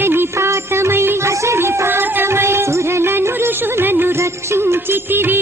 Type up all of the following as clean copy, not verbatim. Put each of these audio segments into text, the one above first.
అశనిపాతమై సురలను ఋషులను రక్షించితివి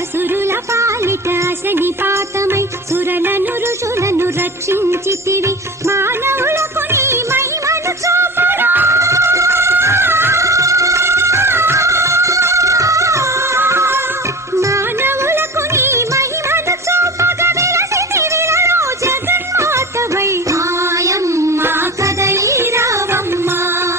అసురుల పాలిట అశనిపాతమై సురలను ఋషులను రక్షించితివి మానవులకు నీ మహిమను చూపరా మానవులకు నీ మహిమను చూపగా వెలసితివిలలో జగన్మాతవై